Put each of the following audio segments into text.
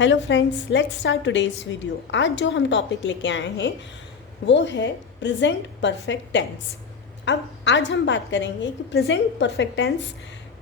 Hello friends, let's start today's video. आज जो हम टॉपिक लेके आए हैं वो है प्रेजेंट परफेक्ट टेंस। अब आज हम बात करेंगे कि प्रेजेंट परफेक्ट टेंस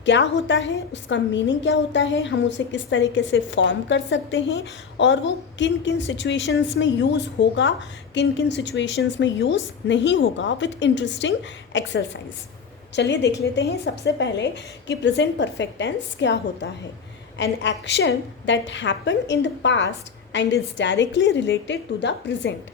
क्या होता है, उसका मीनिंग क्या होता है, हम उसे किस तरीके से फॉर्म कर सकते हैं और वो किन किन सिचुएशंस में यूज़ होगा, किन किन सिचुएशंस में यूज़ नहीं होगा, विथ इंटरेस्टिंग एक्सरसाइज। चलिए देख लेते हैं सबसे पहले कि प्रेजेंट परफेक्ट टेंस क्या होता है। An action that happened in the past and is directly related to the present।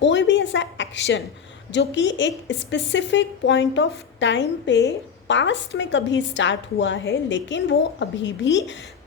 कोई भी ऐसा एक्शन जो कि एक स्पेसिफिक पॉइंट ऑफ टाइम पे पास्ट में कभी स्टार्ट हुआ है लेकिन वो अभी भी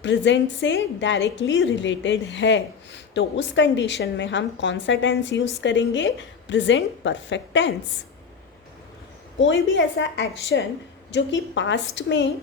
प्रेजेंट से डायरेक्टली रिलेटेड है, तो उस कंडीशन में हम कौन सा टेंस यूज़ करेंगे? Present perfect tense. कोई भी ऐसा एक्शन जो कि पास्ट में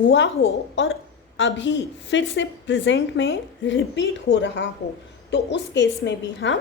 हुआ हो और अभी फिर से प्रेजेंट में रिपीट हो रहा हो, तो उस केस में भी हम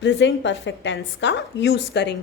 प्रेजेंट परफेक्ट टेंस का यूज़ करेंगे।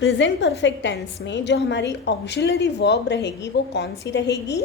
प्रेजेंट परफेक्ट टेंस में जो हमारी ऑक्सिलरी वर्ब रहेगी वो कौन सी रहेगी?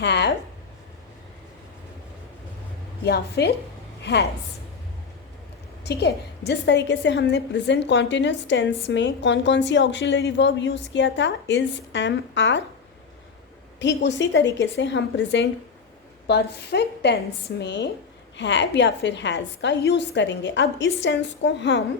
हैव या फिर हैज़। ठीक है, जिस तरीके से हमने प्रेजेंट कॉन्टिन्यूस टेंस में कौन कौन सी ऑक्सिलरी वर्ब यूज़ किया था? Is, am, are. ठीक उसी तरीके से हम प्रेजेंट परफेक्ट टेंस में हैव या फिर हैज़ का यूज़ करेंगे। अब इस टेंस को हम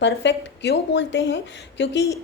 परफेक्ट क्यों बोलते हैं? क्योंकि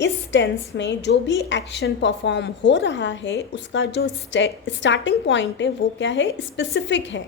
इस टेंस में जो भी एक्शन परफॉर्म हो रहा है उसका जो स्टार्टिंग पॉइंट है वो क्या है? स्पेसिफिक है,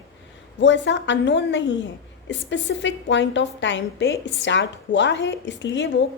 वो ऐसा अननोन नहीं है, स्पेसिफिक पॉइंट ऑफ टाइम पे स्टार्ट हुआ है, इसलिए वो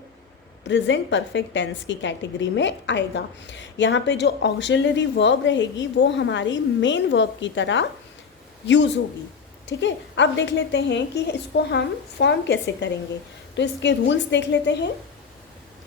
प्रेजेंट परफेक्ट टेंस की कैटेगरी में आएगा। यहाँ पे जो ऑक्सिलरी वर्ब रहेगी वो हमारी मेन वर्ब की तरह यूज़ होगी। ठीक है, अब देख लेते हैं कि इसको हम फॉर्म कैसे करेंगे। तो इसके रूल्स देख लेते हैं।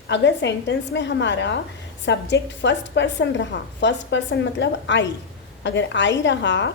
अगर सेंटेंस में हमारा सब्जेक्ट फर्स्ट पर्सन रहा, फर्स्ट पर्सन मतलब आई, अगर आई रहा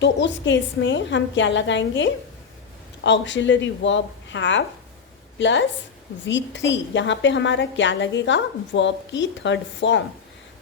तो उस केस में हम क्या लगाएंगे? Auxiliary verb have plus V3। यहाँ पे हमारा क्या लगेगा? वर्ब की third form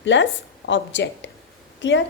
plus object. Clear?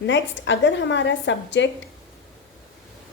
Next, अगर हमारा सब्जेक्ट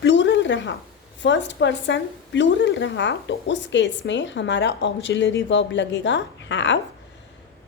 प्लूरल रहा, फर्स्ट पर्सन प्लूरल रहा, तो उस केस में हमारा ऑक्सिलरी वर्ब लगेगा हैव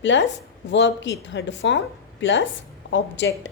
प्लस वर्ब की थर्ड फॉर्म प्लस ऑब्जेक्ट।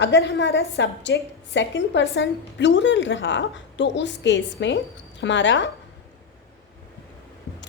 अगर हमारा सब्जेक्ट सेकंड पर्सन प्लूरल रहा तो उस केस में हमारा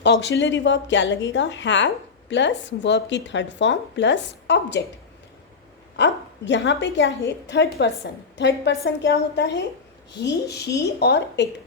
ऑक्सिलरी वर्ब क्या लगेगा? हैव प्लस वर्ब की थर्ड फॉर्म प्लस ऑब्जेक्ट। अब यहाँ पे क्या है? Third person. थर्ड पर्सन क्या होता है? ही, शी और इट।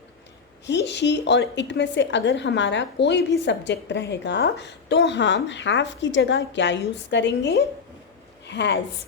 ही, शी और इट में से अगर हमारा कोई भी सब्जेक्ट रहेगा तो हम हैव की जगह क्या यूज़ करेंगे? हैज़,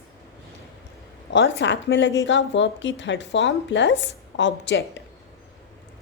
और साथ में लगेगा वर्ब की थर्ड फॉर्म प्लस ऑब्जेक्ट।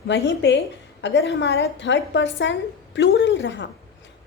वहीं पे अगर हमारा थर्ड पर्सन प्लूरल रहा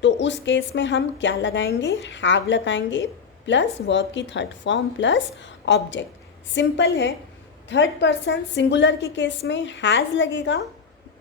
तो उस केस में हम क्या लगाएंगे? हैव लगाएंगे प्लस वर्ब की third form plus object. Simple है। थर्ड पर्सन सिंगुलर के केस में हैज़ लगेगा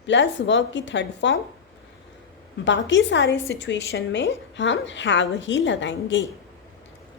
प्लस वर्ब की थर्ड फॉर्म। बाकी सारे सिचुएशन में हम हैव ही लगाएंगे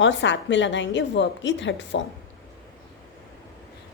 और साथ में लगाएंगे वर्ब की थर्ड फॉर्म।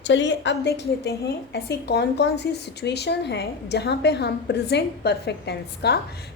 चलिए अब देख लेते हैं ऐसी कौन कौन सी सिचुएशन है जहाँ पे हम प्रेजेंट परफेक्ट टेंस का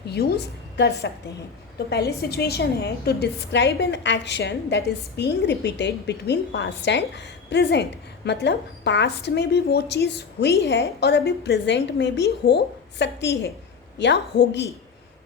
यूज़ कर सकते हैं। तो पहली सिचुएशन है to describe an action that is being repeated between past and present. मतलब पास्ट में भी वो चीज़ हुई है और अभी प्रेजेंट में भी हो सकती है या होगी,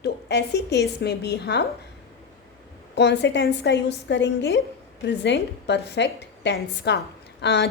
तो ऐसी केस में भी हम कौन से टेंस का यूज़ करेंगे? प्रेजेंट परफेक्ट टेंस का।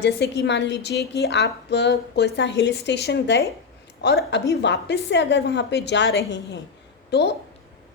जैसे कि मान लीजिए कि आप कोई सा हिल स्टेशन गए और अभी वापस से अगर वहाँ पे जा रहे हैं तो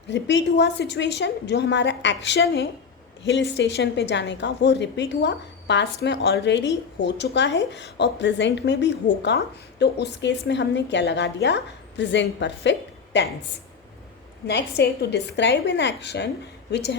रिपीट हुआ सिचुएशन, जो हमारा एक्शन है हिल स्टेशन पे जाने का वो रिपीट हुआ, पास्ट में ऑलरेडी हो चुका है और प्रेजेंट में भी होगा, तो उस केस में हमने क्या लगा दिया? Present perfect tense. नेक्स्ट है to describe an action which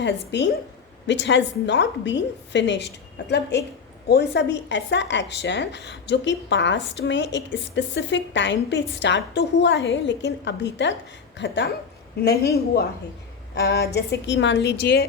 has not been finished. मतलब एक कोई सा भी ऐसा एक्शन जो कि पास्ट में एक स्पेसिफिक टाइम पे स्टार्ट तो हुआ है लेकिन अभी तक ख़त्म नहीं हुआ है। जैसे कि मान लीजिए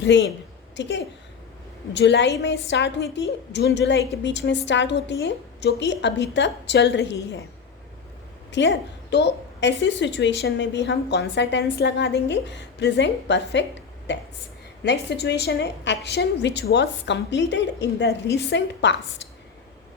रेन, ठीक है, जुलाई में स्टार्ट हुई थी, जून जुलाई के बीच में स्टार्ट होती है, जो कि अभी तक चल रही है। क्लियर? तो ऐसी सिचुएशन में भी हम कौन सा टेंस लगा देंगे? Present perfect tense. Next situation है action which was completed in the recent past.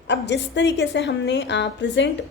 अब जिस तरीके से हमने प्रेजेंट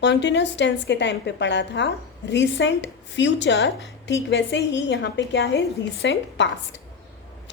कॉन्टिन्यूस टेंस के टाइम पे पढ़ा था रिसेंट फ्यूचर, ठीक वैसे ही यहाँ पे क्या है? Recent past.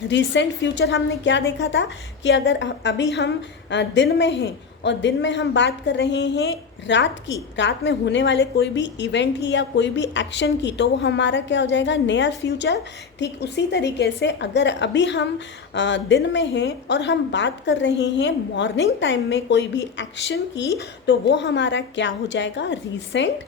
रिसेंट फ्यूचर हमने क्या देखा था कि अगर अभी हम दिन में हैं और दिन में हम बात कर रहे हैं रात में होने वाले कोई भी इवेंट की या कोई भी एक्शन की, तो वो हमारा क्या हो जाएगा? Near future. ठीक उसी तरीके से अगर अभी हम दिन में हैं और हम बात कर रहे हैं मॉर्निंग टाइम में कोई भी एक्शन की, तो वो हमारा क्या हो जाएगा? Recent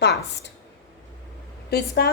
past. तो इसका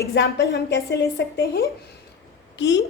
एग्जाम्पल हम कैसे ले सकते हैं कि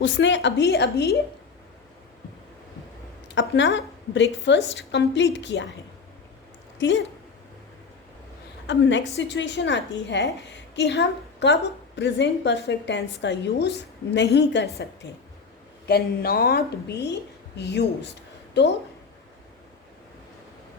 उसने अभी अभी अपना ब्रेकफास्ट कंप्लीट किया है। क्लियर? अब नेक्स्ट सिचुएशन आती है कि हम कब प्रेजेंट परफेक्ट टेंस का यूज नहीं कर सकते, कैन नॉट बी यूज्ड। तो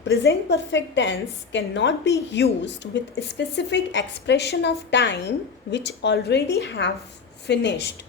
present perfect tense can not be used with specific expression of time which already have finished.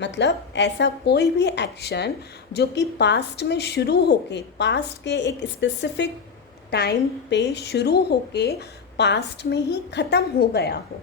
मतलब ऐसा कोई भी एक्शन जो कि पास्ट में शुरू होके, पास्ट के एक स्पेसिफिक टाइम पे शुरू होके पास्ट में ही ख़त्म हो गया हो,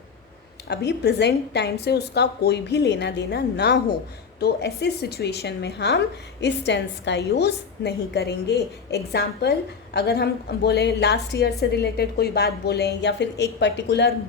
अभी प्रेजेंट टाइम से उसका कोई भी लेना देना ना हो, तो ऐसी सिचुएशन में हम इस टेंस का यूज़ नहीं करेंगे। एग्जाम्पल, अगर हम बोलें लास्ट ईयर से रिलेटेड कोई बात बोलें, या फिर एक पर्टिकुलर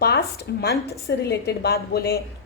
पास्ट मंथ से रिलेटेड बात बोलें,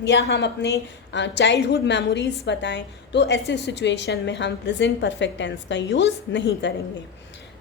या हम अपने चाइल्डहुड मेमोरीज़ बताएं, तो ऐसे सिचुएशन में हम प्रेजेंट परफेक्ट टेंस का यूज़ नहीं करेंगे।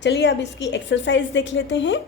चलिए अब इसकी एक्सरसाइज देख लेते हैं।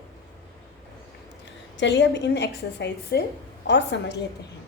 चलिए अब इन एक्सरसाइज से और समझ लेते हैं।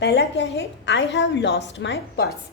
पहला क्या है? I have lost my purse.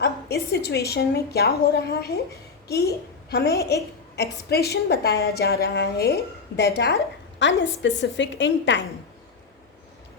अब इस सिचुएशन में क्या हो रहा है कि हमें एक एक्सप्रेशन बताया जा रहा है that are unspecific in time.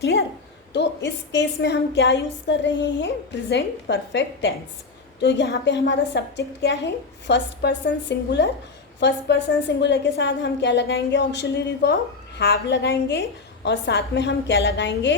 Clear? तो इस केस में हम क्या यूज़ कर रहे हैं? Present perfect tense. तो यहाँ पे हमारा सब्जेक्ट क्या है? First person singular. First person singular के साथ हम क्या लगाएंगे? ऑक्सिलरी वर्ब हैव लगाएंगे, और साथ में हम क्या लगाएंगे?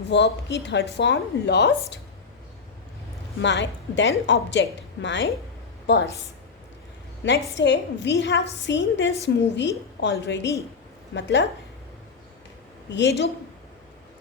वर्ब की third form lost, my, then object my purse. Next है we have seen this movie already. मतलब ये जो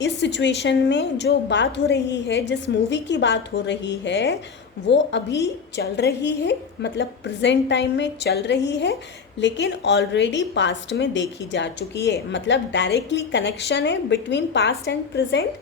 इस सिचुएशन में जो बात हो रही है, जिस मूवी की बात हो रही है, वो अभी चल रही है, मतलब प्रेजेंट टाइम में चल रही है, लेकिन ऑलरेडी पास्ट में देखी जा चुकी है। मतलब डायरेक्टली कनेक्शन है बिटवीन पास्ट एंड प्रेजेंट।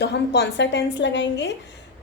तो हम कौन सा टेंस लगाएंगे?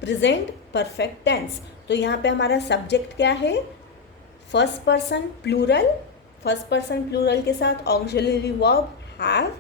Present perfect tense. तो यहाँ पे हमारा सब्जेक्ट क्या है? First person plural. First person plural के साथ auxiliary verb have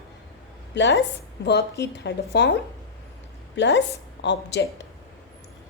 plus verb की थर्ड फॉर्म प्लस ऑब्जेक्ट।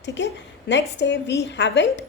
ठीक है? नेक्स्ट है we haven't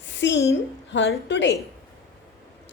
seen her today.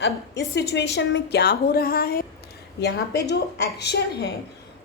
अब इस सिचुएशन में क्या हो रहा है? यहाँ पे जो एक्शन है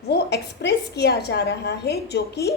वो एक्सप्रेस किया जा रहा है जो कि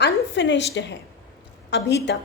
अनफिनिश्ड है अभी तक।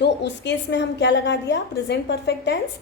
तो उस केस में हम क्या लगा दिया? Present perfect tense,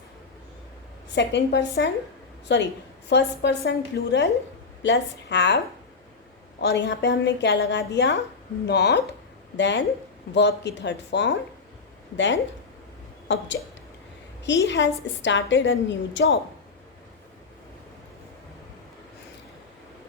second person sorry first person plural plus have, और यहाँ पे हमने क्या लगा दिया? नॉट, देन वर्ब की third form, then object. He has started a new job.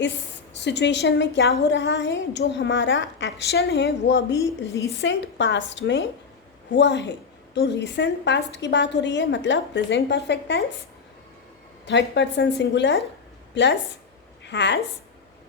इस सिचुएशन में क्या हो रहा है? जो हमारा एक्शन है वो अभी रिसेंट पास्ट में हुआ है। तो रिसेंट पास्ट की बात हो रही है, मतलब present perfect tense, third person singular plus has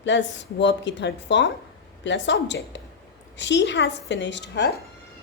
plus verb की third form plus object. She has finished her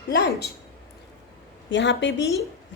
lunch. यहाँ पे भी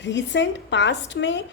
रिसेंट पास्ट में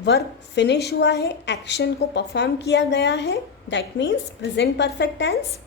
वर्क फिनिश हुआ है, एक्शन को परफॉर्म किया गया है, that means present perfect tense,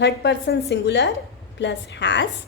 third person singular plus has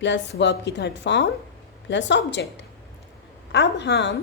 plus verb की थर्ड फॉर्म प्लस ऑब्जेक्ट। अब हम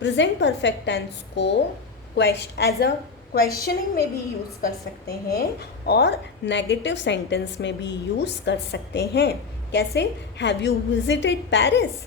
प्रेजेंट परफेक्ट टेंस को एज अ क्वेश्चनिंग में भी यूज़ कर सकते हैं और नेगेटिव सेंटेंस में भी यूज़ कर सकते हैं। कैसे? Have you visited Paris?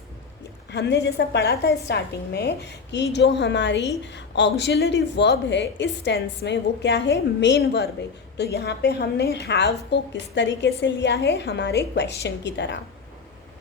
हमने जैसा पढ़ा था स्टार्टिंग में कि जो हमारी ऑक्सिलरी वर्ब है इस टेंस में वो क्या है? मेन वर्ब है। तो यहाँ पे हमने हैव को किस तरीके से लिया है? हमारे क्वेश्चन की तरह।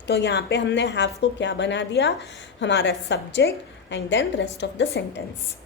तो यहाँ पे हमने हैव को क्या बना दिया? हमारा subject and then rest of the sentence.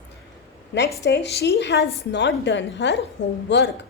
Next है she has not done her homework.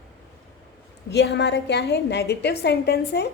ये हमारा क्या है? नेगेटिव सेंटेंस है।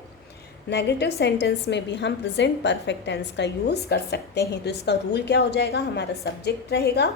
नेगेटिव सेंटेंस में भी हम प्रेजेंट परफेक्ट टेंस का यूज़ कर सकते हैं। तो इसका रूल क्या हो जाएगा? हमारा सब्जेक्ट रहेगा।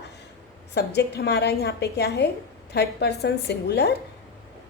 सब्जेक्ट हमारा यहाँ पे क्या है? Third person singular,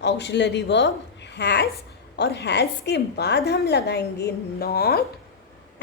auxiliary verb has, और हैज़ के बाद हम लगाएंगे नॉट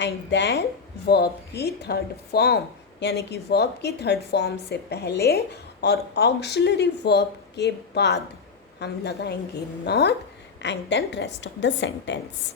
एंड देन वर्ब की थर्ड फॉर्म, यानी कि वर्ब की थर्ड फॉर्म से पहले और ऑक्सिलरी वर्ब के बाद हम लगाएंगे not and then rest of the sentence.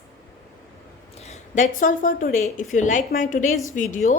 That's all for today. If you like my today's video,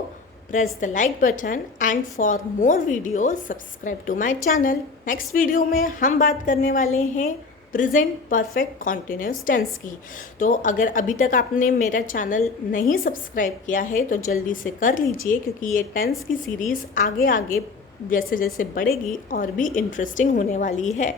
press the like button and for more videos subscribe to my channel. Next video में हम बात करने वाले हैं present perfect continuous tense की। तो अगर अभी तक आपने मेरा चैनल नहीं सब्सक्राइब किया है तो जल्दी से कर लीजिए, क्योंकि ये टेंस की सीरीज़ आगे आगे जैसे जैसे बढ़ेगी और भी इंटरेस्टिंग होने वाली है।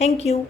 Thank you.